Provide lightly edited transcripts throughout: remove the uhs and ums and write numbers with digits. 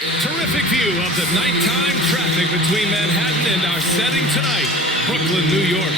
Terrific view of the nighttime traffic between Manhattan and our setting tonight, Brooklyn, New York.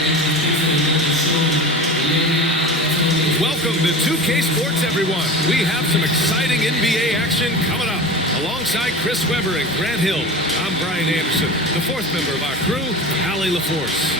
Welcome to 2K Sports, everyone. We have some exciting NBA action coming up. Alongside Chris Webber and Grant Hill, I'm Brian Anderson, the fourth member of our crew, Allie LaForce.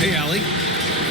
Hey, Allie.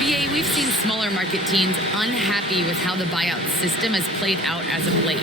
BA, we've seen smaller market teams unhappy with how the buyout system has played out as of late.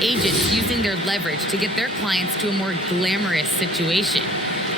Agents using their leverage to get their clients to a more glamorous situation.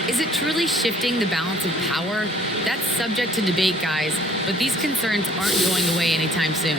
Is it truly shifting the balance of power? That's subject to debate, guys, but these concerns aren't going away anytime soon.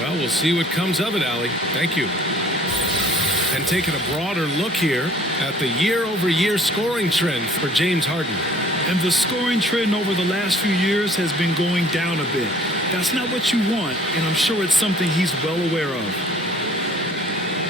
Well, we'll see what comes of it, Allie. Thank you. And taking a broader look here at the year-over-year scoring trend for James Harden. And the scoring trend over the last few years has been going down a bit. That's not what you want, and I'm sure it's something he's well aware of.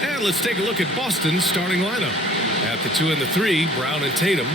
And let's take a look at Boston's starting lineup. At the 2 and the 3, Brown and Tatum.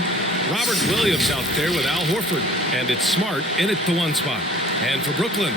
Robert Williams out there with Al Horford. And it's Smart in at the 1 spot. And for Brooklyn,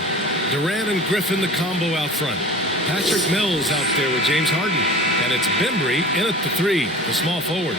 Durant and Griffin, the combo out front. Patrick Mills out there with James Harden. And it's Bembry in at the 3, the small forward.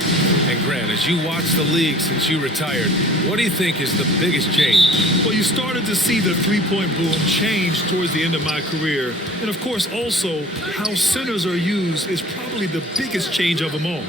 And Grant, as you watch the league since you retired, what do you think is the biggest change? Well, you started to see the three-point boom change towards the end of my career. And, of course, also how centers are used is probably the biggest change of them all.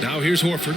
Now here's Horford.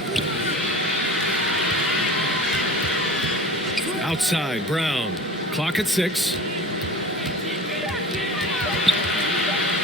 Outside, Brown. Clock at 6.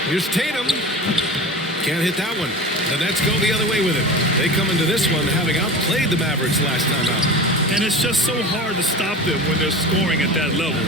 Here's Tatum. Can't hit that one. The Nets go the other way with it. They come into this one having outplayed the Mavericks last time out. And it's just so hard to stop them when they're scoring at that level.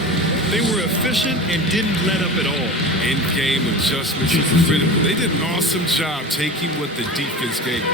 They were efficient and didn't let up at all. In-game adjustments are critical. They did an awesome job taking what the defense gave them.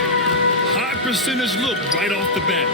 High percentage look right off the bat.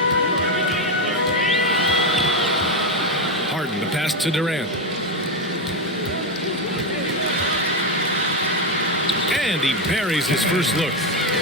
Harden, the pass to Durant. And he buries his first look.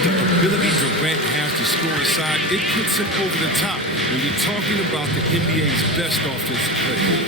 The ability Durant has to score inside, it puts him over the top when you're talking about the NBA's best offensive player.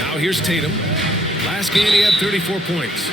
Now here's Tatum. Last game he had 34 points.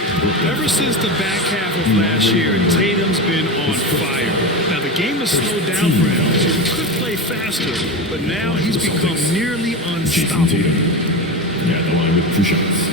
Ever since the back half of last year, Tatum's been on fire. Now the game has slowed down for him, so he could play faster, but now he's become nearly unstoppable. Yeah, the line with 2 shots.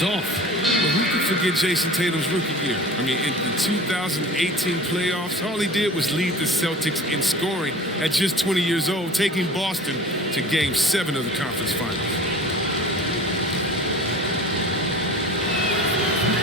Off. But who could forget Jason Tatum's rookie year? I mean, in the 2018 playoffs, all he did was lead the Celtics in scoring at just 20 years old, taking Boston to Game 7 of the conference finals.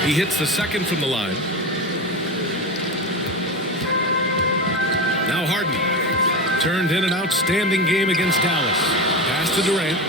He hits the second from the line. Now Harden turned in an outstanding game against Dallas. Pass to Durant.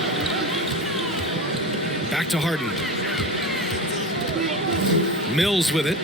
Back to Harden. Mills with it.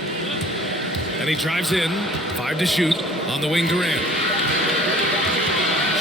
And he drives in. 5 to shoot. On the wing, Durant.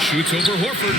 Shoots over Horford.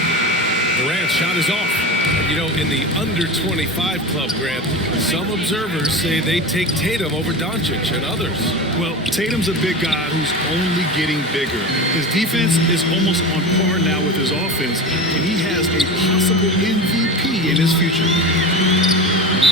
Durant's shot is off. And you know, in the under 25 club, Grant, some observers say they take Tatum over Doncic and others. Well, Tatum's a big guy who's only getting bigger. His defense is almost on par now with his offense, and he has a possible MVP in his future.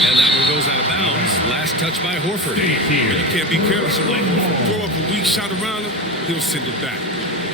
And that one goes out of bounds. Last touch by Horford. You can't be careless of him. Throw up a weak shot around him, he'll send it back.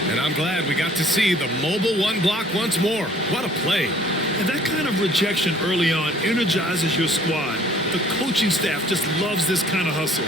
And I'm glad we got to see the mobile 1 block once more. What a play. And that kind of rejection early on energizes your squad. The coaching staff just loves this kind of hustle.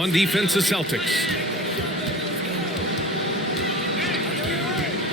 On defense, the Celtics.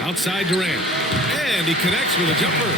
Outside Durant. And he connects with a jumper.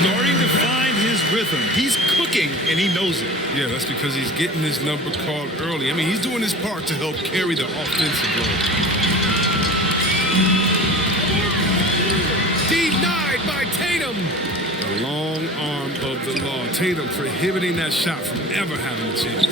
Starting to find his rhythm. He's cooking, and he knows it. Yeah, that's because he's getting his number called early. I mean, he's doing his part to help carry the offensive load. Denied by Tatum. The long arm of the law. Tatum prohibiting that shot from ever having a chance.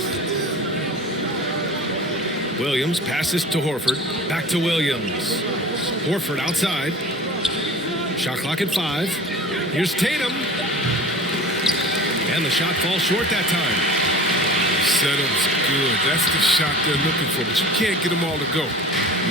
Williams passes to Horford. Back to Williams. Horford outside. Shot clock at 5. Here's Tatum. And the shot falls short that time. Setup's good. That's the shot they're looking for, but you can't get them all to go.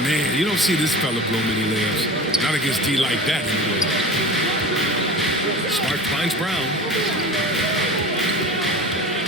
Man, you don't see this fella blow many layups. Not against D like that anyway. Smart finds Brown.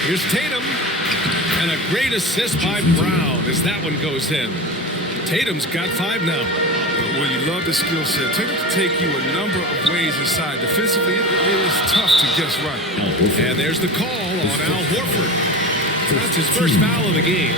Here's Tatum. And a great assist by Brown as that one goes in. Tatum's got 5 now. Well, you love the skill set. Tatum can take you a number of ways inside. Defensively, it is tough to guess right. And there's the call on Al Horford. That's his first foul of the game.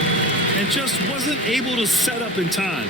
And just wasn't able to set up in time.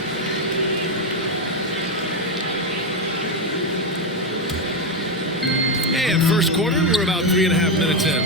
And first quarter, we're about 3.5 minutes in.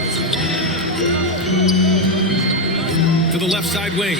To the left side wing.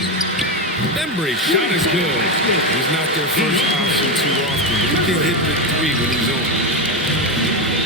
Embry's shot is good. He's not their first option too often, but he can hit the 3 when he's on.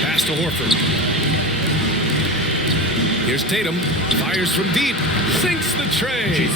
Pass to Horford. Here's Tatum. Fires from deep. Sinks the tray.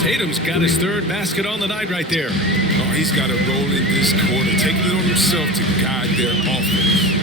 Tatum's got his 3rd basket on the night right there. Oh, he's got a role in this quarter, taking it on himself to guide their offense.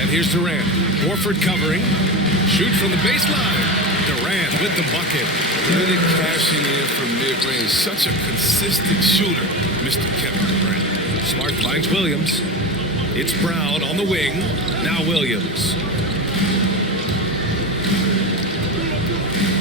And here's Durant. Horford covering. Shoot from the baseline. Durant with the bucket. Really cashing in from mid-range. Such a consistent shooter, Mr. Kevin Durant. Smart finds Williams. It's Brown on the wing. Now Williams.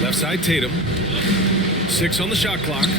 Left side Tatum. 6 on the shot clock.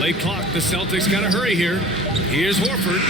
Late clock. The Celtics got to hurry here. Here's Horford.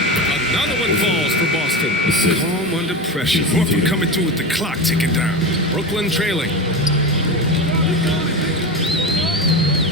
Another one falls for Boston. Calm under pressure. Horford coming through with the clock ticking down. Brooklyn trailing.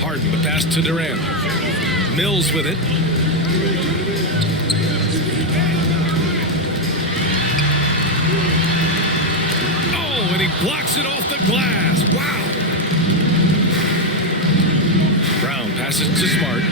Harden, the pass to Durant. Mills with it. Oh, and he blocks it off the glass. Wow. Brown passes to Smart.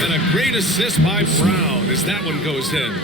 And a great assist by Brown as that one goes in.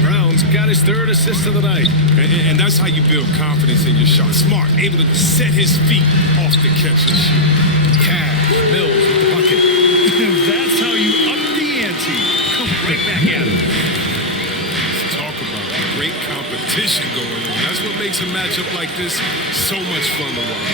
Brown's got his 3rd assist of the night. And that's how you build confidence in your shot. Smart, able to set his feet off the catch and shoot. Cash, Mills with the bucket. That's how you up the ante. Come right back at him. Let's talk about great competition going on. That's what makes a matchup like this so much fun to watch.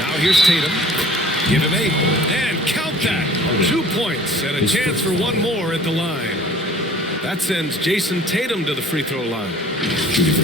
Now here's Tatum. Give him 8. And count that. 2 points and a chance for one more at the line. That sends Jason Tatum to the free throw line.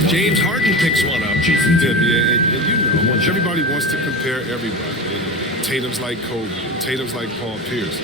James Harden picks one up. And you know, everybody wants to compare everybody. You know, Tatum's like Kobe. Tatum's like Paul Pierce.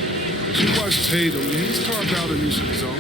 But you watch Tatum, he's carved out a niche of his own.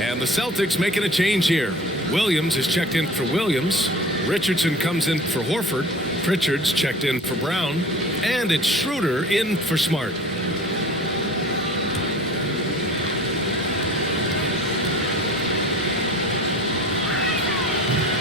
And the Celtics making a change here. Williams is checked in for Williams. Richardson comes in for Horford. Pritchard's checked in for Brown. And it's Schroeder in for Smart.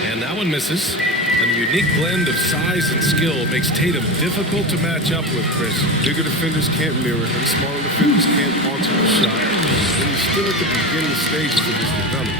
And that one misses. And the unique blend of size and skill makes Tatum difficult to match up with, Chris. Bigger defenders can't mirror him. Smaller defenders can't alter the shot. And he's still at the beginning stages of his development.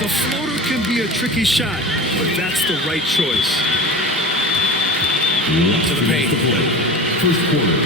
The floater can be a tricky shot, but that's the right choice. To the paint. First quarter.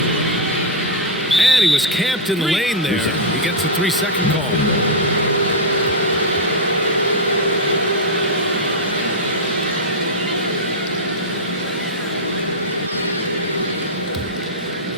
And he was camped in the lane there. He gets a 3-second call.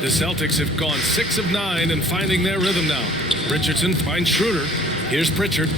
The Celtics have gone 6 of 9 and finding their rhythm now. Richardson finds Schroeder. Here's Pritchard.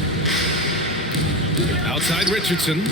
Outside Richardson.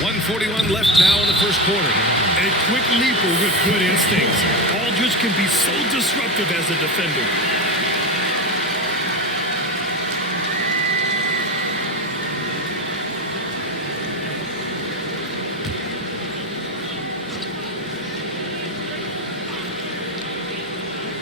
1:41 left now in the first quarter. A quick leaper with good instincts. Aldridge can be so disruptive as a defender.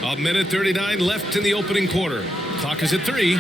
A minute 39 left in the opening quarter. Clock is at 3.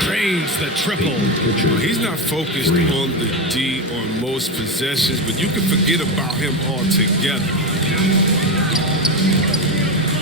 Drains the triple. Well, he's not focused on the D on most possessions, but you can forget about him altogether.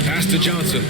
Pass to Johnson.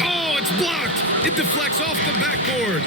Oh, it's blocked. It deflects off the backboard.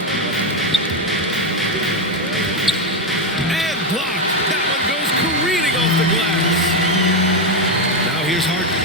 And blocked. That one goes careening off the glass. Now here's Harden.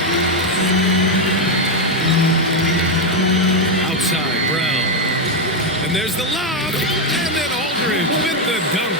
Outside, Brown. And there's the lob. And then Aldridge with the dunk.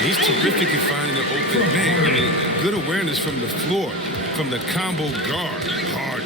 He's terrific at finding an open man. I mean, good awareness from the floor, from the combo guard. Hard.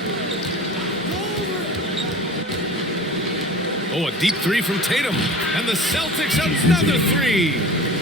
Oh, a deep three from Tatum. And the Celtics another three.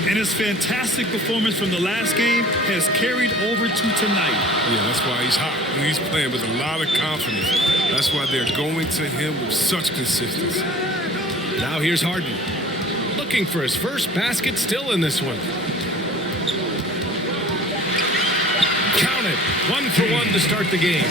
And his fantastic performance from the last game has carried over to tonight. Yeah, that's why he's hot. He's playing with a lot of confidence. That's why they're going to him with such consistency. Now here's Harden. Looking for his first basket still in this one. Count it. 1 for 1 to start the game.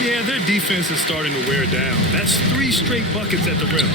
Yeah, their defense is starting to wear down. That's 3 straight buckets at the rim.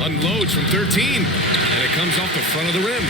Unloads from 13. And it comes off the front of the rim.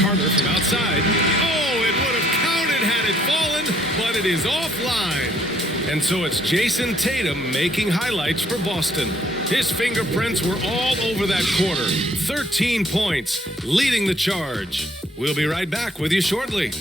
Carter from outside. Oh, it would have counted had it fallen, but it is offline. And so it's Jason Tatum making highlights for Boston. His fingerprints were all over that quarter. 13 points, leading the charge. We'll be right back with you shortly.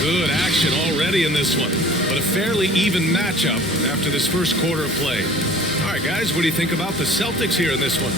Good action already in this one, but a fairly even matchup after this first quarter of play. All right, guys, what do you think about the Celtics here in this one?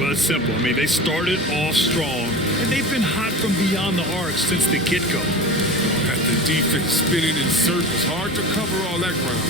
Well, it's simple. I mean, they started off strong, and they've been hot from beyond the arc since the get-go. Got the defense spinning in circles. Hard to cover all that ground.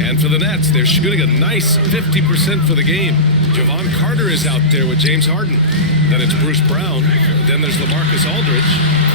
And for the Nets, they're shooting a nice 50% for the game. Javon Carter is out there with James Harden. Then it's Bruce Brown. Then there's LaMarcus Aldridge.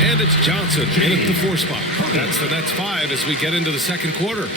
And it's Johnson in at the 4 spot. That's the Nets 5 as we get into the second quarter.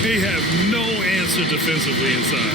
They have no answer defensively inside.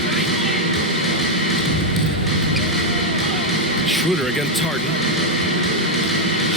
Schroeder against Harden.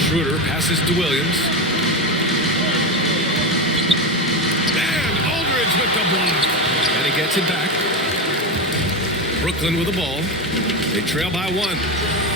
Schroeder passes to Williams. And Aldridge with the block. And he gets it back. Brooklyn with the ball. They trail by 1.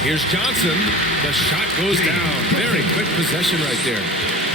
Here's Johnson. The shot goes down. Very quick possession right there.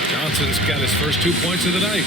Johnson's got his first 2 points of the night.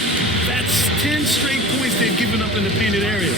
That's 10 straight points they've given up in the painted area.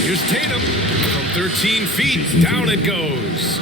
Here's Tatum from 13 feet. Down it goes.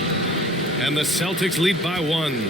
And the Celtics lead by 1.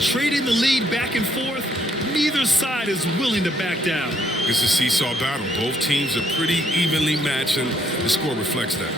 Trading the lead back and forth, neither side is willing to back down. It's a seesaw battle. Both teams are pretty evenly matched, and the score reflects that.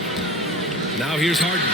Now here's Harden,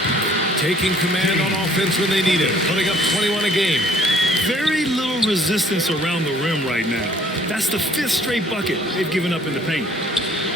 taking command on offense when they need it, putting up 21 a game. Very little resistance around the rim right now. That's the 5th straight bucket they've given up in the paint.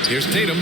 Here's Tatum,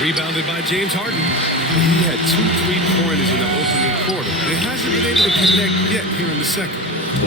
rebounded by James Harden. He had 2 3-pointers in the opening quarter. He hasn't been able to connect yet here in the second.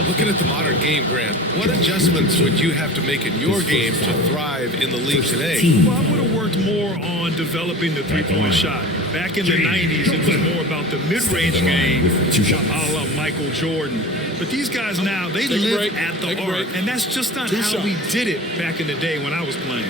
Looking at the modern game, Grant, what adjustments would you have to make in your game to thrive in the league today? Well, I would have worked more on developing the 3-point shot. Back in the 90s, it was more about the mid-range game, a la Michael Jordan. But these guys now, they live at the arc, and that's just not how we did it back in the day when I was playing.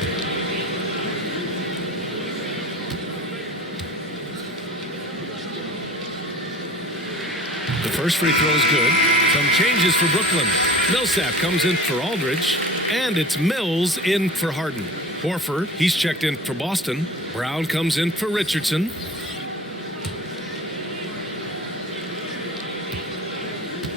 The first free throw is good. Some changes for Brooklyn. Millsap comes in for Aldridge, and it's Mills in for Harden. Horford, he's checked in for Boston. Brown comes in for Richardson.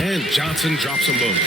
And Johnson drops them both.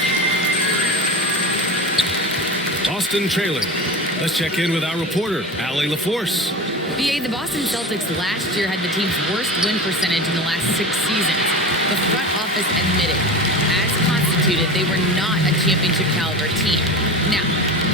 Boston trailing. Let's check in with our reporter, Allie LaForce. BA, the Boston Celtics last year had the team's worst win percentage in the last 6 seasons. The front office admitted, as constituted, they were not a championship caliber team. Now,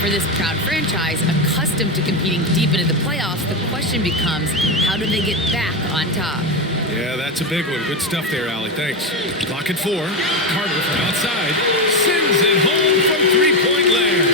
for this proud franchise, accustomed to competing deep into the playoffs, the question becomes, how do they get back on top? Yeah, that's a big one. Good stuff there, Allie. Thanks. Clock at 4. Carter from outside sends it home from 3-point land.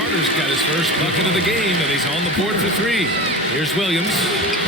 Carter's got his first bucket of the game, and he's on the board for 3. Here's Williams,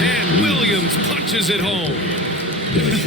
and Williams punches it home.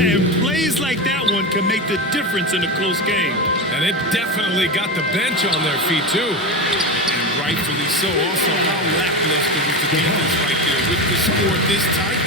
And plays like that one can make the difference in a close game. And it definitely got the bench on their feet, too. And rightfully so. Also, how lackluster was the defense right there with the score this tight?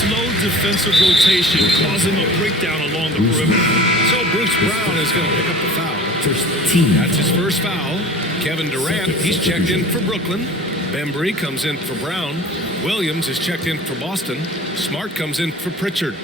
Slow defensive rotation causing a breakdown along the perimeter. So Bruce Brown is going to pick up the foul. First team. That's his first foul. Kevin Durant, he's checked in for Brooklyn. Bembry comes in for Brown. Williams is checked in for Boston. Smart comes in for Pritchard.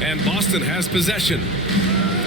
And Boston has possession.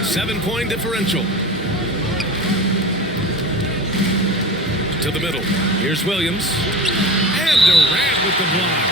7-point differential. To the middle. Here's Williams. And Durant with the block.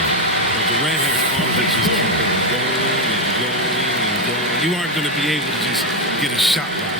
But Durant has arms that just keep going and going and going. You aren't going to be able to just get a shot by him.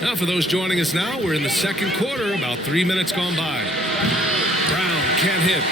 Now for those joining us now, we're in the second quarter, about 3 minutes gone by. Brown can't hit.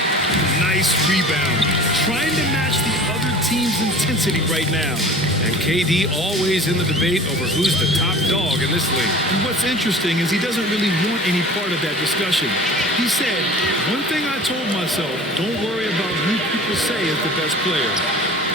Nice rebound. Trying to match the other team's intensity right now. And KD always in the debate over who's the top dog in this league. And what's interesting is he doesn't really want any part of that discussion. He said, one thing I told myself, don't worry about who people say is the best player.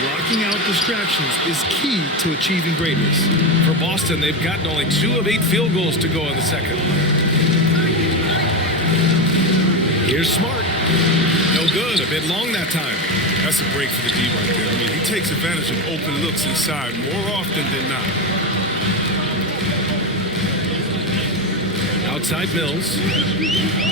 Blocking out distractions is key to achieving greatness. For Boston, they've gotten only 2 of 8 field goals to go in the second. Here's Smart. No good. A bit long that time. That's a break for the D right there. I mean, he takes advantage of open looks inside more often than not. Outside Mills.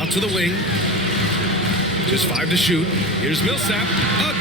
Out to the wing. Just 5 to shoot. Here's Millsap.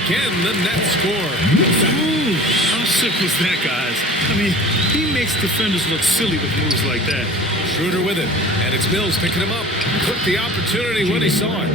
Again, the net score. Ooh, how sick was that, guys? I mean, he makes defenders look silly with moves like that. Schroeder with it. And it's Mills picking him up. Took the opportunity when he saw it.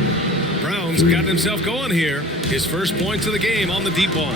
Brown's gotten himself going here. His first points of the game on the deep ball.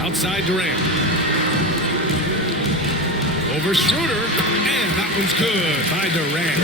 Outside Durant. Over Schroeder. And that one's good by Durant.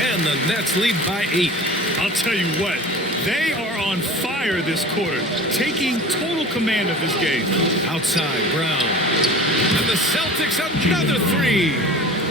And the Nets lead by 8. I'll tell you what, they are on fire this quarter, taking total command of this game. Outside, Brown. And the Celtics another 3.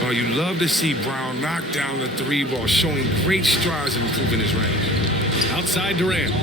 Oh, you love to see Brown knock down the 3 ball, showing great strides in improving his range. Outside Durant.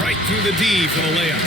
Right through the D for the layup.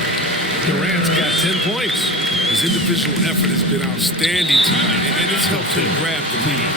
Durant's got 10 points. His individual effort has been outstanding tonight, and it's helped him grab the lead.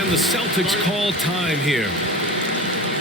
And the Celtics call time here.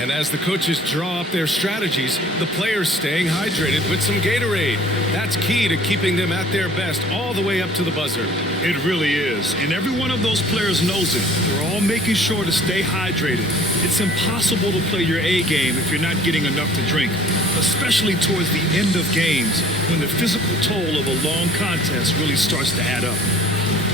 And as the coaches draw up their strategies, the players staying hydrated with some Gatorade. That's key to keeping them at their best all the way up to the buzzer. It really is. And every one of those players knows it. They're all making sure to stay hydrated. It's impossible to play your A game if you're not getting enough to drink, especially towards the end of games when the physical toll of a long contest really starts to add up.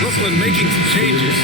Brooklyn making some changes.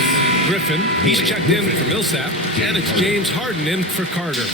Griffin, he's checked in for Millsap, and it's James Harden in for Carter.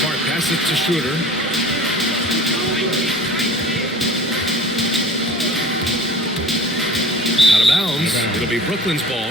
Smart passes to Schroeder. Out of bounds. It'll be Brooklyn's ball.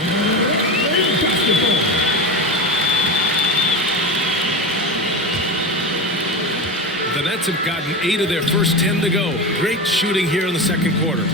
The Nets have gotten 8 of their first 10 to go. Great shooting here in the second quarter.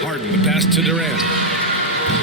Harden, the pass to Durant.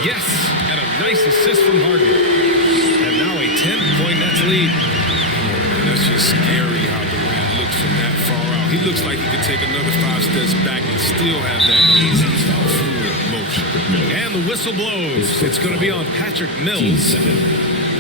Yes, and a nice assist from Harden. And now a 10-point Nets lead. And that's just scary how Durant looks from that far out. He looks like he could take another 5 steps back and still have that easy, fluid motion. And the whistle blows. It's going to be on Patrick Mills.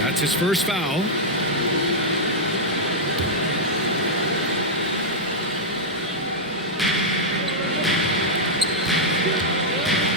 That's his first foul.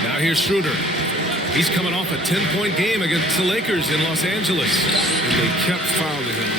Now here's Schroeder. He's coming off a 10-point game against the Lakers in Los Angeles. And they kept fouling him.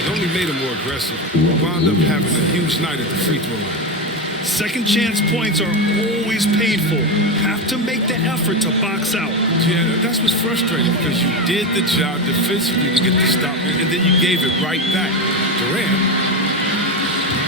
It only made him more aggressive. Wound up having a huge night at the free throw line. Second chance points are always painful. Have to make the effort to box out. Yeah, that's what's frustrating because you did the job defensively to get the stop, and then you gave it right back. Durant.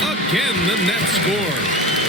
Again, the net score.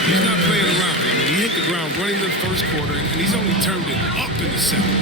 He's not playing around. I mean, he hit the ground running the first quarter, and he's only turned it up in the second.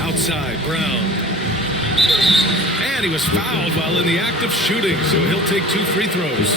Outside, Brown. And he was fouled while in the act of shooting, so he'll take 2 free throws.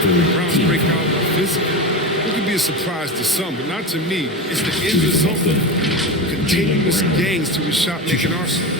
Brown's breakout physical. It could be a surprise to some, but not to me. It's the end result of continuous gains to his shot-making arsenal.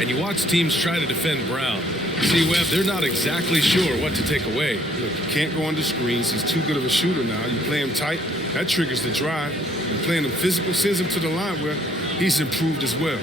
And you watch teams try to defend Brown. See, Webb, they're not exactly sure what to take away. Look, you can't go under screens. He's too good of a shooter now. You play him tight, that triggers the drive. And playing him physical sends him to the line where he's improved as well.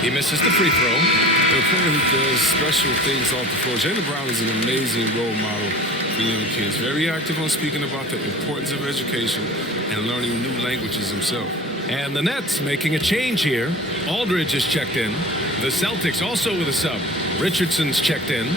He misses the free throw. A player who does special things off the floor. Jaylen Brown is an amazing role model for young kids. Very active on speaking about the importance of education and learning new languages himself. And the Nets making a change here. Aldridge is checked in. The Celtics also with a sub. Richardson's checked in.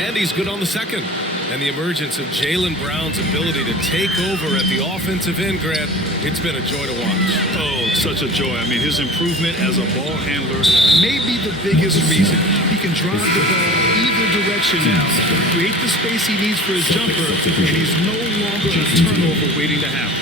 And he's good on the second. And the emergence of Jaylen Brown's ability to take over at the offensive end, Grant, it's been a joy to watch. Oh, such a joy. I mean, his improvement as a ball handler may be the biggest reason. He can drive the ball either direction now, create the space he needs for his jumper, and he's no longer a turnover waiting to happen.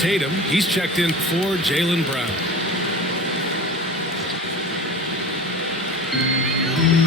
Tatum, he's checked in for Jaylen Brown.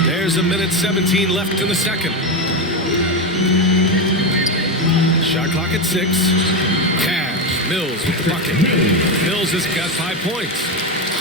There's a minute 17 left in the second. Shot clock at 6. Cash. Mills with the bucket. Mills has got 5 points.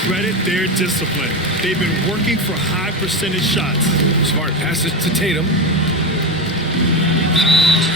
Credit their discipline. They've been working for high percentage shots. Smart passes to Tatum.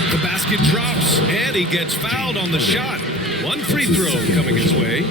The basket drops, and he gets fouled on the shot. 1 free throw coming his way.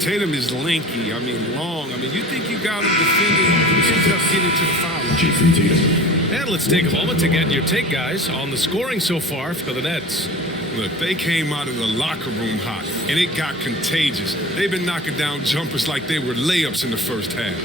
Tatum is lanky. I mean, long. I mean, you think you got him defending, he ends up getting to the foul line. And let's take a moment to get your take, guys, on the scoring so far for the Nets. Look, they came out of the locker room hot, and it got contagious. They've been knocking down jumpers like they were layups in the first half.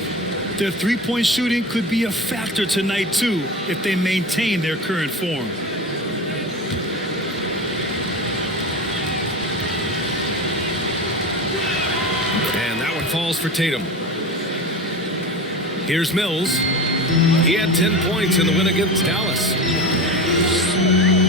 Their three-point shooting could be a factor tonight, too, if they maintain their current form. And that one falls for Tatum. Here's Mills. He had 10 points in the win against Dallas.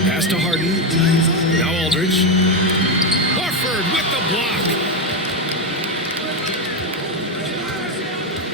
Pass to Harden. Now Aldridge. Horford with the block.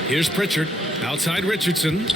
Here's Pritchard. Outside Richardson.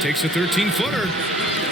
Takes a 13-footer.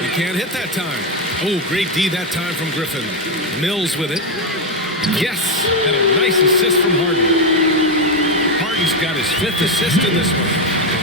He can't hit that time. Oh, great D that time from Griffin. Mills with it. Yes, and a nice assist from Harden. Harden's got his 5th assist in this one.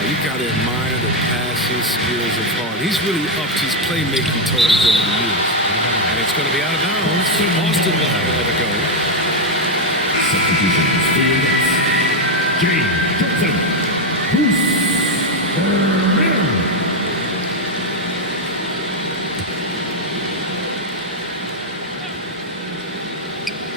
You got to admire the passing skills of Harden. He's really upped his playmaking totals over the years. And it's going to be out of bounds. Boston will have another go. Substitution for the Nets. James Johnson. Bruce.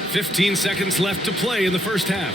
15 seconds left to play in the first half.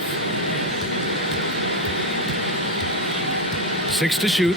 6 to shoot.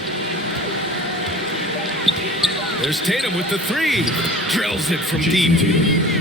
There's Tatum with the 3. Drills it from deep.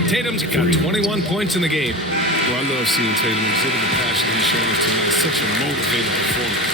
Tatum's got 21 points in the game. Well, I love seeing Tatum exhibit the passion he's shown us tonight. Such a motivated performance.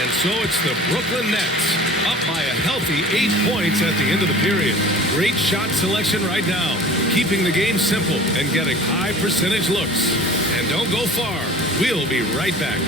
And so it's the Brooklyn Nets up by a healthy 8 points at the end of the period. Great shot selection right now, keeping the game simple and getting high percentage looks. And don't go far. We'll be right back.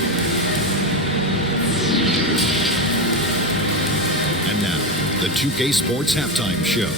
And now, the 2K Sports Halftime Show.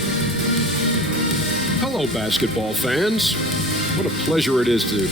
Hello, basketball fans. What a pleasure it is to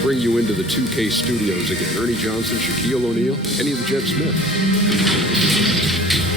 bring you into the 2K studios again. Ernie Johnson, Shaquille O'Neal, Kenny the Jet Smith.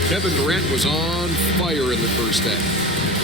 Kevin Durant was on fire in the first half.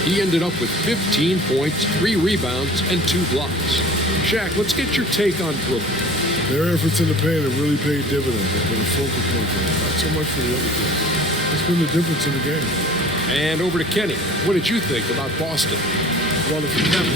He ended up with 15 points, 3 rebounds, and 2 blocks. Shaq, let's get your take on Brooklyn. Their efforts in the paint have really paid dividends. They've been a focal point for them. Not so much for the other teams. It's been the difference in the game. And over to Kenny. What did you think about Boston? Well, if you have it,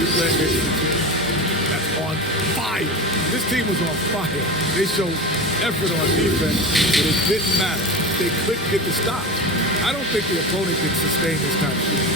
you're playing against the team. fire. This team was on fire. They showed effort on defense, but it didn't matter. They couldn't get the stop. I don't think the opponent can sustain this kind of shooting.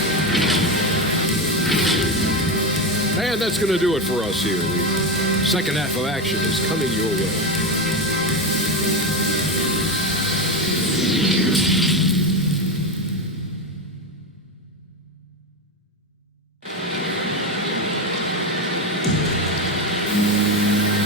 And that's going to do it for us here. The second half of action is coming your way.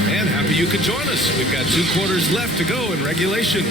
And happy you could join us. We've got 2 quarters left to go in regulation.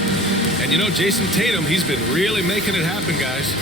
And you know, Jason Tatum, he's been really making it happen, guys.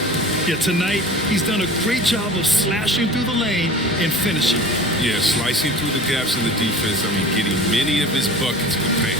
Yeah, tonight, he's done a great job of slashing through the lane and finishing. Yeah, slicing through the gaps in the defense. I mean, getting many of his buckets in the paint.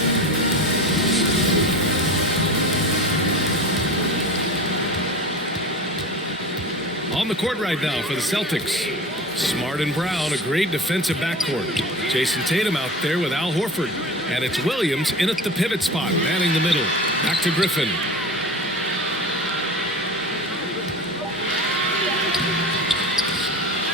On the court right now for the Celtics. Smart and Brown, a great defensive backcourt. Jason Tatum out there with Al Horford. And it's Williams in at the pivot spot, manning the middle. Back to Griffin.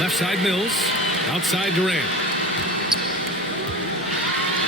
Left side Mills. Outside Durant.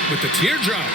With the teardrop.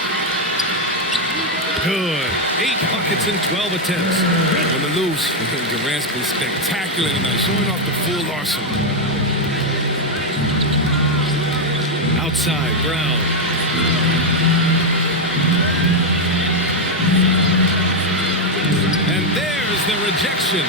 Good. 8 buckets in 12 attempts. On the loose, Durant's been spectacular tonight, showing off the full arsenal. Outside Brown. And there's the rejection.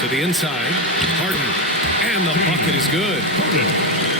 To the inside, Harden, and the bucket is good.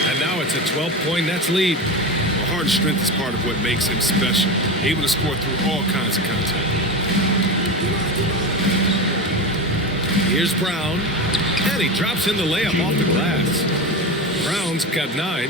And now it's a 12-point Nets lead. Well, Harden's strength is part of what makes him special. Able to score through all kinds of contact. Here's Brown, and he drops in the layup off the glass. Brown's got 9.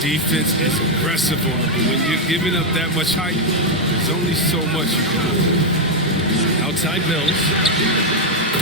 Defense is aggressive on him, but when you're giving up that much height, there's only so much you can do. Outside Mills.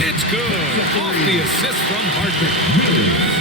It's good. Off the assist from Harden.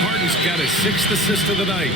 Harden's got his 6th assist of the night.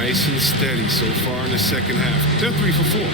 Nice and steady so far in the second half. They're 3 for 4.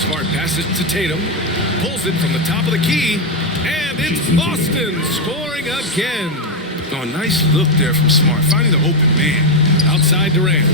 Smart passes to Tatum. Pulls it from the top of the key. And it's Boston scoring again. Oh, nice look there from Smart, finding the open man. Outside Durant.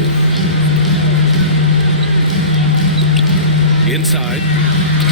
Inside.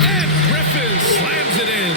And Griffin slams it in.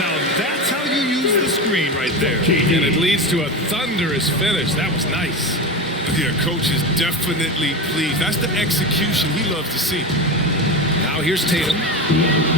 Now that's how you use the screen right there. And it leads to a thunderous finish. That was nice. Yeah, coach is definitely pleased. That's the execution he loves to see. Now here's Tatum.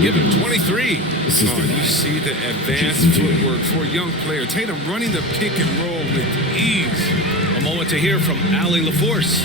Give him 23. Oh, you see the advanced footwork for a young player. Tatum running the pick and roll with ease. A moment to hear from Allie LaForce.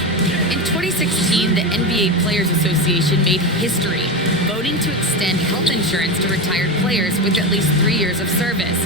In 2016, the NBA Players Association made history, voting to extend health insurance to retired players with at least 3 years of service.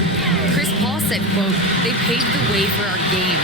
Chris Paul said, quote, "They paved the way for our game.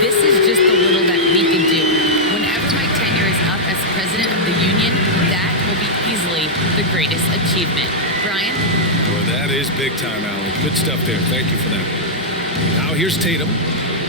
This is just the little that we can do. Whenever my tenure is up as president of the union, that will be easily the greatest achievement." Brian? Well, that is big time, Allie. Good stuff there. Thank you for that. Now here's Tatum.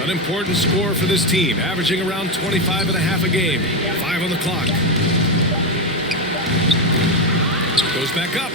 An important score for this team, averaging around 25 and a half a game. 5 on the clock. Goes back up.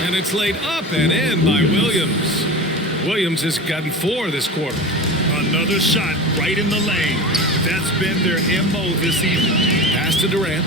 And it's laid up and in by Williams. Williams has gotten 4 this quarter. Another shot right in the lane. That's been their MO this evening. Pass to Durant.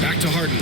Back to Harden.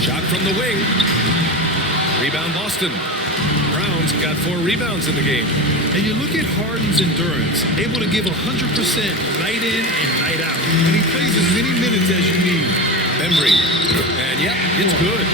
Shot from the wing. Rebound Boston. Brown's got 4 rebounds in the game. And you look at Harden's endurance, able to give 100% night in and night out. And he plays as many minutes as you need. Bembry. And yep, it's good.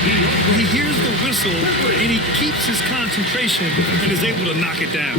He hears the whistle and he keeps his concentration and is able to knock it down.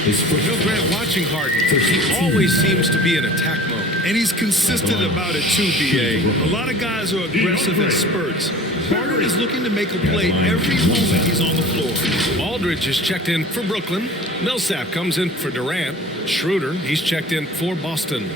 Bill Grant watching Harden. He always seems to be in attack mode. And he's consistent about it too, B.A. A lot of guys are aggressive in spurts. Harden is looking to make a play every moment he's on the floor. Aldridge is checked in for Brooklyn. Millsap comes in for Durant. Schroeder, he's checked in for Boston.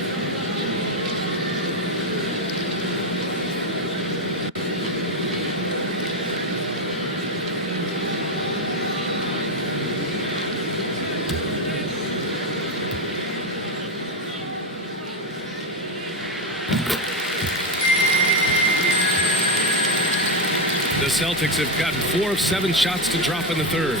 The Celtics have gotten 4 of 7 shots to drop in the third.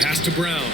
Pass to Brown.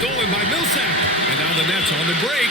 stolen by Millsap. And now the Nets on the break.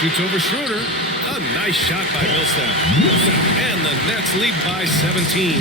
Shoots over Schroeder. A nice shot by Millsap. And the Nets lead by 17.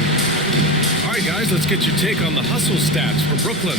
All right, guys, let's get your take on the hustle stats for Brooklyn.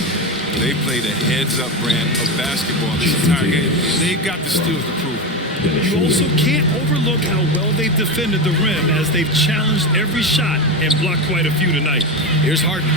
They played a heads-up brand of basketball this entire game. They've got the steals to prove it. You also can't overlook how well they've defended the rim as they've challenged every shot and blocked quite a few tonight. Here's Harden.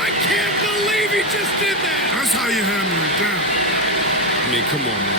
I can't believe he just did that. That's how you handle it down. I mean, come on, man.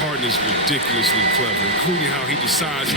Harden is ridiculously clever, including how he decides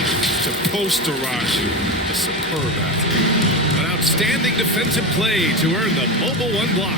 to posterize you. A superb athlete. An outstanding defensive play to earn the mobile one block.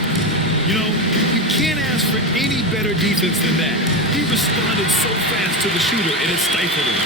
You know, you can't ask for any better defense than that. He responded so fast to the shooter, and it stifled him.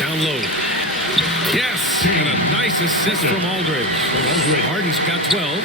Down low. Yes, and a nice assist from Aldridge. Harden's got 12.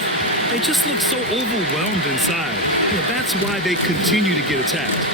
They just look so overwhelmed inside. You know, that's why they continue to get attacked.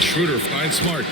Schroeder finds Smart.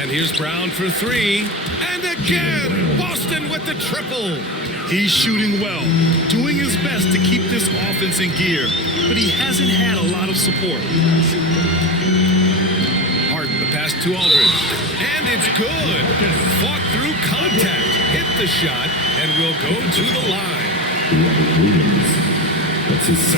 And here's Brown for three. And again, Boston with the triple. He's shooting well, doing his best to keep this offense in gear, but he hasn't had a lot of support. Harden, the pass to Aldridge. And it's good. Fought through contact, hit the shot, and will go to the line.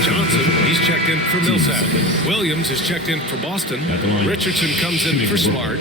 Johnson, he's checked in for Millsap. Williams is checked in for Boston. Richardson comes in for Smart.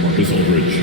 Marcus Aldridge.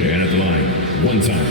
And at the line, one time.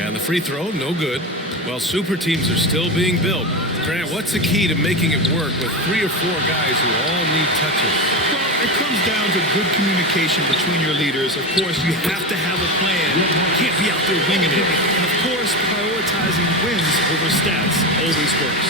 And the free throw, no good. Well, super teams are still being built. Grant, what's the key to making it work with 3 or 4 guys who all need touches? Well, it comes down to good communication between your leaders. Of course, you have to have a plan. You can't be out there winging it. And of course, prioritizing wins over stats always works.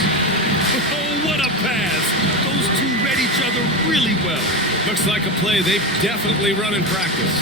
Oh, what a pass! Those two read each other really well. Looks like a play they've definitely run in practice.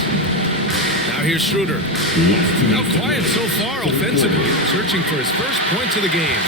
Now here's Schroeder. Now quiet so far offensively, searching for his first points of the game.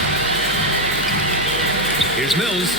Here's Mills,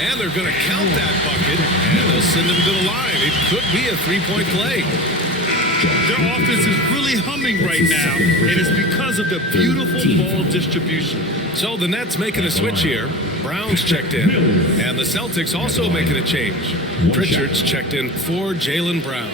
and they're going to count that bucket, and they'll send him to the line. It could be a 3-point play. Their offense is really humming right now, and it's because of the beautiful ball distribution. So the Nets making a switch here. Brown's checked in, and the Celtics also making a change. Pritchard's checked in for Jaylen Brown.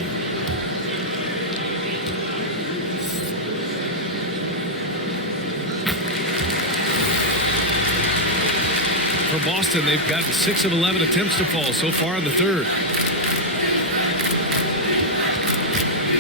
For Boston, they've gotten 6 of 11 attempts to fall so far in the third.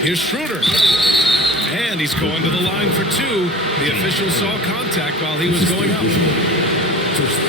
Here's Schroeder. And he's going to the line for 2. The official saw contact while he was going up.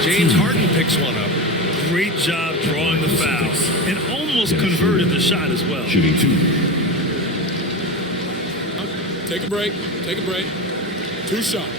James Harden picks one up. Great job drawing the foul and almost converted the shot as well. Shooting 2. Take a break. Take a break. 2 shots.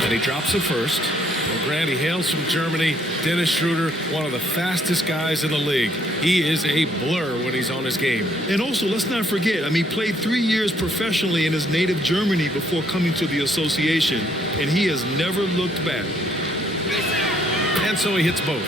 And he drops it first. Well, Grant, he hails from Germany. Dennis Schroeder, one of the fastest guys in the league. He is a blur when he's on his game. And also, let's not forget, he played 3 years professionally in his native Germany before coming to the association, and he has never looked back. And so he hits both.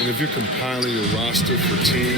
And if you're compiling your roster for team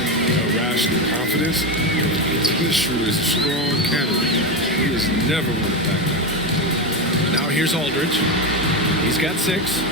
rational confidence, this shooter is a strong candidate. He has never won it back down. Now here's Aldridge. He's got 6.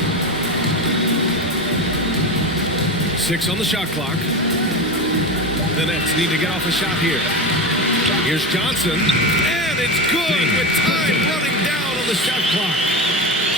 6 on the shot clock. The Nets need to get off a shot here. Here's Johnson. And it's good with time running down on the shot clock.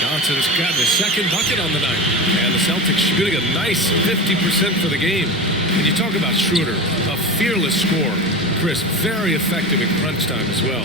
Johnson's gotten his second bucket on the night. And the Celtics shooting a nice 50% for the game. And you talk about Schroeder, a fearless scorer. Chris, very effective in crunch time as well.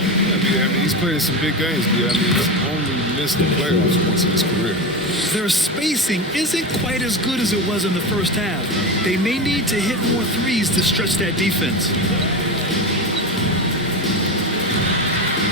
Yeah, he's played in some big games, but he's only missed the playoffs once in his career. Their spacing isn't quite as good as it was in the first half. They may need to hit more threes to stretch that defense.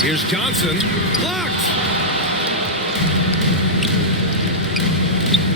Here's Johnson. Blocked.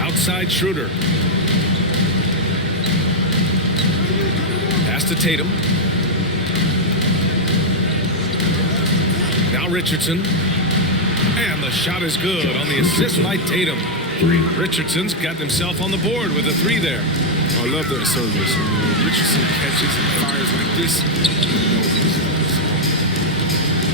Outside Schroeder. Pass to Tatum. Now Richardson. And the shot is good on the assist by Tatum. Richardson's gotten himself on the board with a 3 there. I love that service. Richardson catches and fires like this.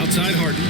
Outside Harden.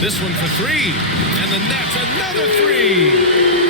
This one for 3. And the Nets, another 3.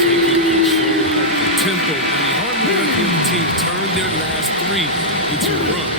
Taking control of the tempo. And the Harden team turned their last 3 into a run.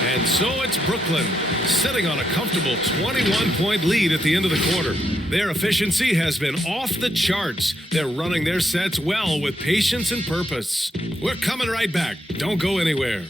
And so it's Brooklyn, sitting on a comfortable 21-point lead at the end of the quarter. Their efficiency has been off the charts. They're running their sets well with patience and purpose. We're coming right back. Don't go anywhere.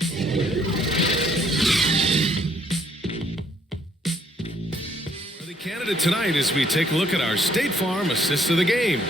The candidate tonight as we take a look at our State Farm assist of the game.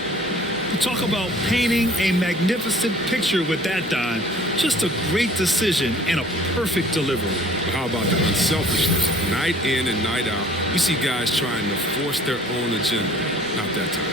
Talk about painting a magnificent picture with that dime. Just a great decision and a perfect delivery. But how about the unselfishness? Night in and night out, you see guys trying to force their own agenda. Not that time.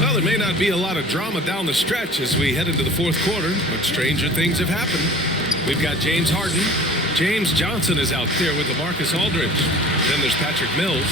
Well, there may not be a lot of drama down the stretch as we head into the fourth quarter, but stranger things have happened. We've got James Harden. James Johnson is out there with LaMarcus Aldridge. Then there's Patrick Mills,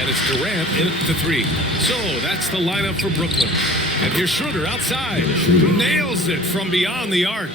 and it's Durant in at the 3. So that's the lineup for Brooklyn. And here's Schroeder outside. Nails it from beyond the arc.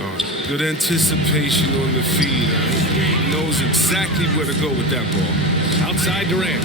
Oh, good anticipation on the feed. He knows exactly where to go with that ball. Outside Durant.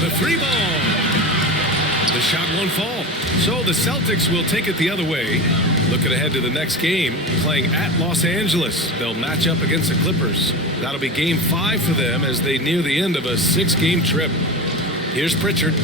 The 3 ball. The shot won't fall. So the Celtics will take it the other way. Looking ahead to the next game, playing at Los Angeles. They'll match up against the Clippers. That'll be game 5 for them as they near the end of a 6-game trip. Here's Pritchard.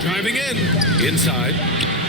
Driving in. Inside.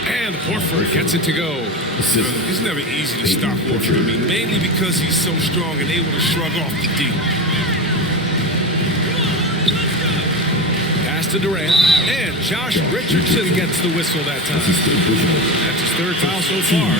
And Horford gets it to go. It's never easy to stop Horford. I mean, mainly because he's so strong and able to shrug off the D. To Durant, and Josh Richardson gets the whistle that time. That's his 3rd foul so far.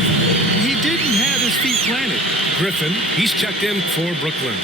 He didn't have his feet planted. Griffin, he's checked in for Brooklyn.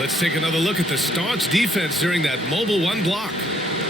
Let's take another look at the staunch defense during that mobile 1 block.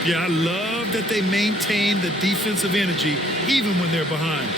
Yeah, I love that they maintain the defensive energy even when they're behind.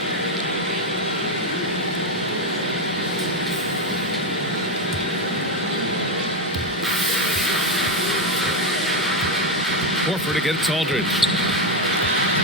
Horford against Aldridge.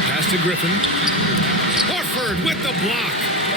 Pass to Griffin. Horford with the block.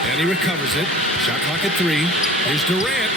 And he recovers it. Shot clock at 3. Here's Durant.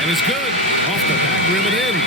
And it's good. Off the back rim and in.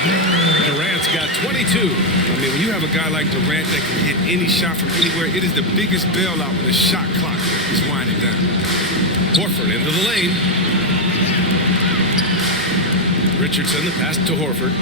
Durant's got 22. I mean, when you have a guy like Durant that can hit any shot from anywhere, it is the biggest bailout when the shot clock is winding down. Horford into the lane. Richardson, the pass to Horford.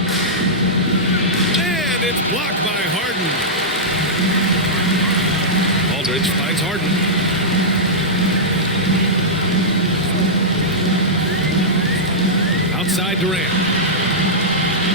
And it's blocked by Harden. Aldridge finds Harden. Outside Durant.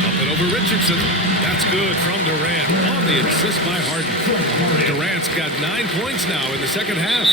Up and over Richardson. That's good from Durant on the assist by Harden. Durant's got 9 points now in the second half.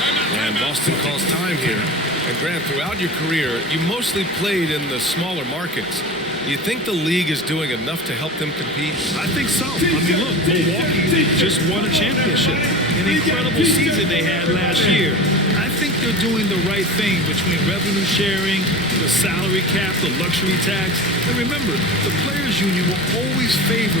And Boston calls time here. And Grant, throughout your career, you mostly played in the smaller markets. Do you think the league is doing enough to help them compete? I think so. I mean, look, Milwaukee just won a championship. An incredible season they had last year. I think they're doing the right thing between revenue sharing, the salary cap, the luxury tax. And remember, the players' union will always favor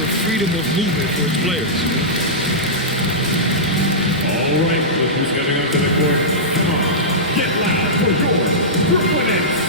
freedom of movement for its players. All right, look who's coming up to the court. Come on, get loud for your Brooklyn Nets.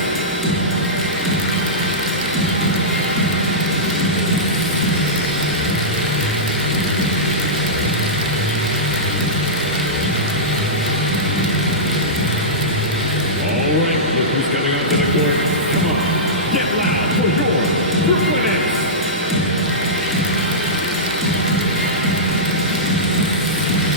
Coming up to the court. Come on, get loud for your Brooklyn Nets.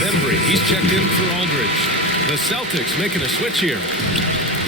Bembry, he's checked in for Aldridge. The Celtics making a switch here.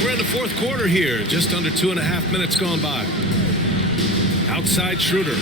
We're in the fourth quarter here, just under 2.5 minutes gone by. Outside Schroeder.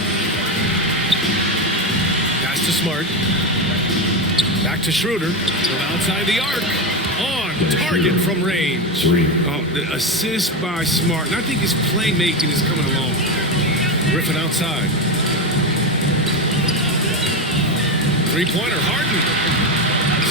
Pass to Smart. Back to Schroeder from outside the arc. On target from range. Oh, the assist by Smart. And I think his playmaking is coming along. Griffin outside. Three-pointer, Harden.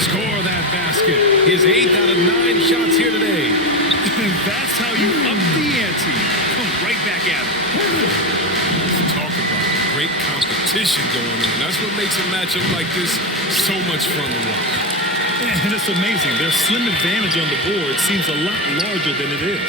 Score that basket. His 8th out of 9 shots here today. And that's how you up the ante. Come right back at him. Talk about great competition going on. That's what makes a matchup like this so much fun to watch. And it's amazing. Their slim advantage on the board seems a lot larger than it is.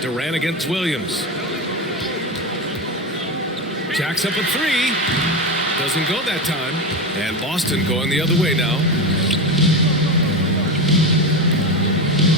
Durant against Williams. Jacks up a 3. Doesn't go that time. And Boston going the other way now.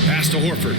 Pass to Horford.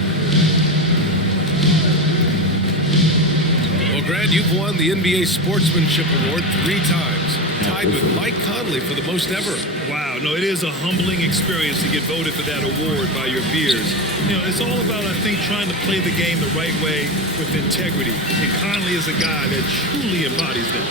Well, Grant, you've won the NBA Sportsmanship Award 3 times. Tied with Mike Conley for the most ever. Wow, no, it is a humbling experience to get voted for that award by your peers. You know, it's all about, I think, trying to play the game the right way with integrity. And Conley is a guy that truly embodies that.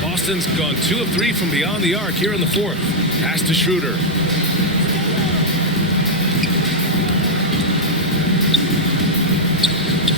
Boston's gone 2 of 3 from beyond the arc here in the 4th. Pass to Schroeder.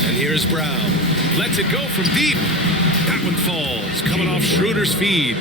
And here's Brown. Lets it go from deep. That one falls, coming off Schroeder's feed.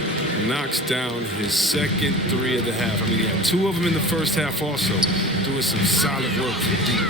Knocks down his second 3 of the half. I mean, he had 2 of them in the first half also. Doing some solid work from deep.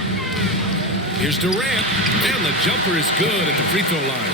Here's Durant, and the jumper is good at the free throw line.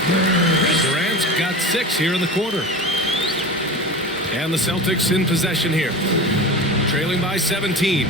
Durant's got 6 here in the quarter. And the Celtics in possession here. Trailing by 17.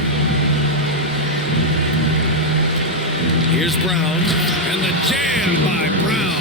Here's Brown, and the jam by Brown.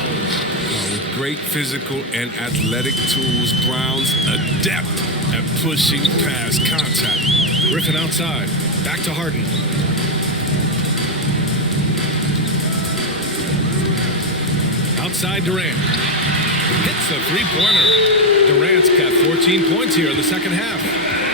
Great physical and athletic tools. Brown's adept at pushing past contact. Griffin outside. Back to Harden. Outside Durant. Hits a 3-pointer. Durant's got 14 points here in the second half.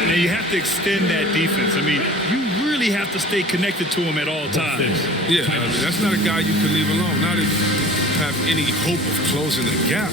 Now you have to extend that defense. I mean, you really have to stay connected to him at all times. Yeah, I mean, that's not a guy you can leave alone. Not if you have any hope of closing the gap.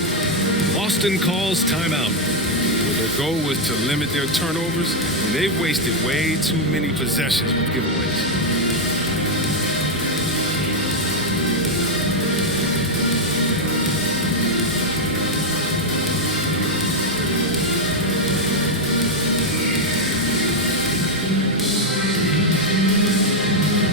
Boston calls timeout. Well, their goal was to limit their turnovers, and they've wasted way too many possessions with giveaways.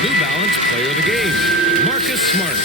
New Balance Player of the Game, Marcus Smart.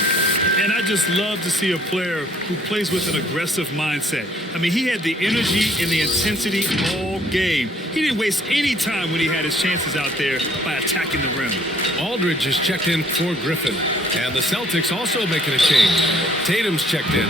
And I just love to see a player who plays with an aggressive mindset. I mean, he had the energy and the intensity all game. He didn't waste any time when he had his chances out there by attacking the rim. Aldridge is checked in for Griffin. And the Celtics also making a change. Tatum's checked in.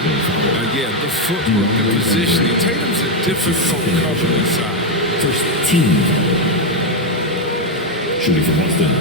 Yeah, the footwork, the positioning. Tatum's a difficult cover inside. First team. Shooting for Boston.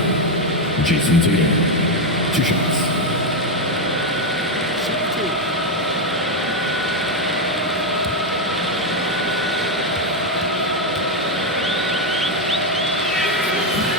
Jason Tatum. 2 shots.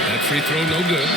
That free throw no good.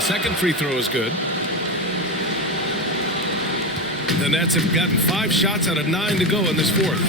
Second free throw is good. The Nets have gotten 5 shots out of 9 to go in this 4th.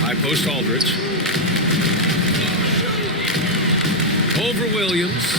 High post Aldridge. Over Williams.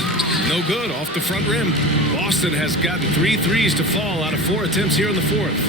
No good off the front rim. Boston has gotten 3 threes to fall out of 4 attempts here in the 4th.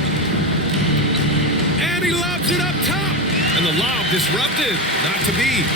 And he lobs it up top. And the lob disrupted. Not to be.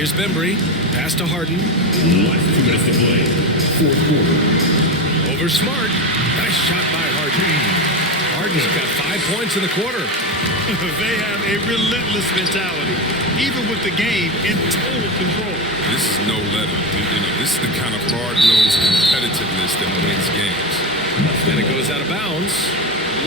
Here's Bembry. Pass to Harden. Last 2 minutes to play. 4th quarter. Over Smart. Nice shot by Harden. Harden's got 5 points in the quarter. They have a relentless mentality, even with the game in total control. This is no letter. This is the kind of hard-nosed competitiveness that wins games. And it goes out of bounds.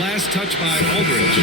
Last touch by Aldridge.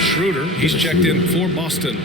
Schroeder, he's checked in for Boston.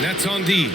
Nets on D.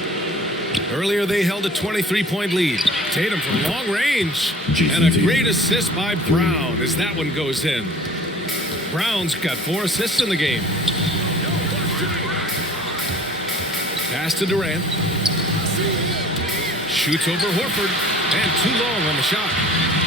Earlier, they held a 23-point lead. Tatum from long range. And a great assist by Brown as that one goes in. Brown's got 4 assists in the game. Pass to Durant. Shoots over Horford. And too long on the shot.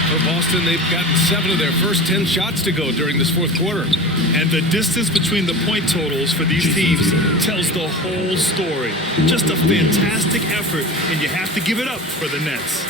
For Boston, they've gotten 7 of their first 10 shots to go during this fourth quarter. And the distance between the point totals for these teams tells the whole story. Just a fantastic effort, and you have to give it up for the Nets.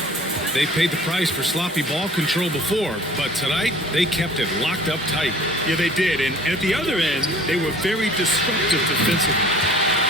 They paid the price for sloppy ball control before, but tonight they kept it locked up tight. Yeah, they did. And at the other end, they were very disruptive defensively.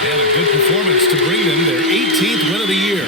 And a good performance to bring them their 18th win of the year.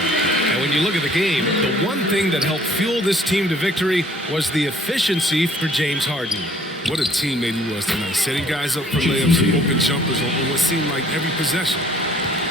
And when you look at the game, the one thing that helped fuel this team to victory was the efficiency for James Harden. What a teammate he was tonight, setting guys up for layups and open jumpers on what seemed like every possession.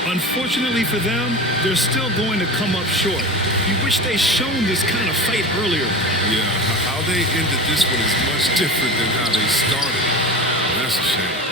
Unfortunately for them, they're still going to come up short. You wish they'd shown this kind of fight earlier. Yeah, how they ended this one is much different than how they started. That's a shame.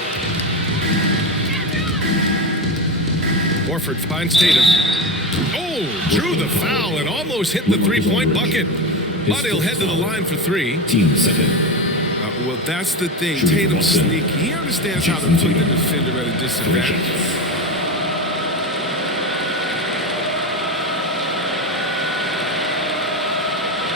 Horford finds Tatum. Oh, drew the foul and almost hit the three-point bucket. But he'll head to the line for 3. Team second. Well, that's the thing. Tatum's sneaky. He understands how to put the defender at a disadvantage.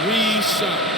Three shots.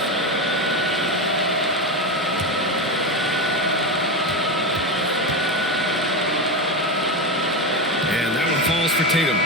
And that one falls for Tatum.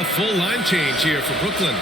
A full line change here for Brooklyn.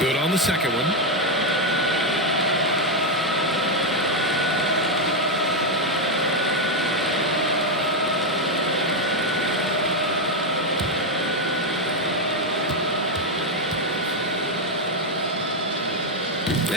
Good on the second one.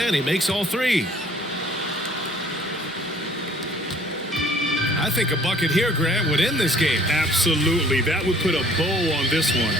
And he makes all 3. I think a bucket here, Grant, would end this game. Absolutely. That would put a bow on this one.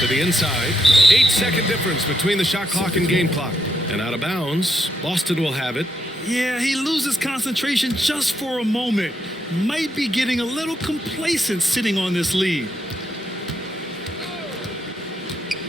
To the inside. 8-second difference between the shot clock and game clock. And out of bounds, Boston will have it. Yeah, he loses concentration just for a moment. Might be getting a little complacent sitting on this lead.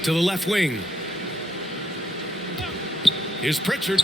To the left wing. Here's Pritchard.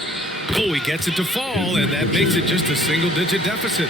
Oh, he gets it to fall, and that makes it just a single-digit deficit.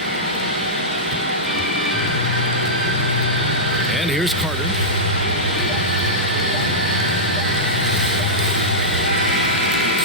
And here's Carter.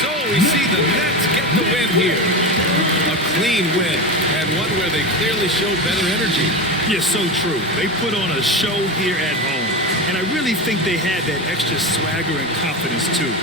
So we see the Nets get the win here. A clean win, and one where they clearly showed better energy. Yeah, so true. They put on a show here at home, and I really think they had that extra swagger and confidence, too.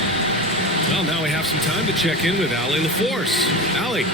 Well, now we have some time to check in with Allie LaForce. Allie.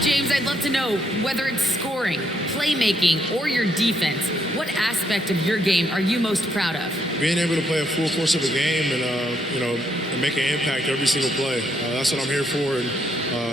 James, I'd love to know whether it's scoring, playmaking, or your defense. What aspect of your game are you most proud of? Being able to play a full course of a game and, and make an impact every single play. That's what I'm here for, and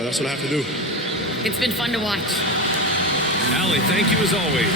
that's what I have to do. It's been fun to watch. Allie, thank you as always.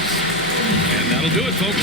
And that'll do it, folks.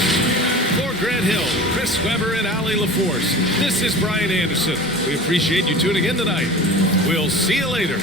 For Grant Hill, Chris Webber, and Allie LaForce, this is Brian Anderson. We appreciate you tuning in tonight. We'll see you later.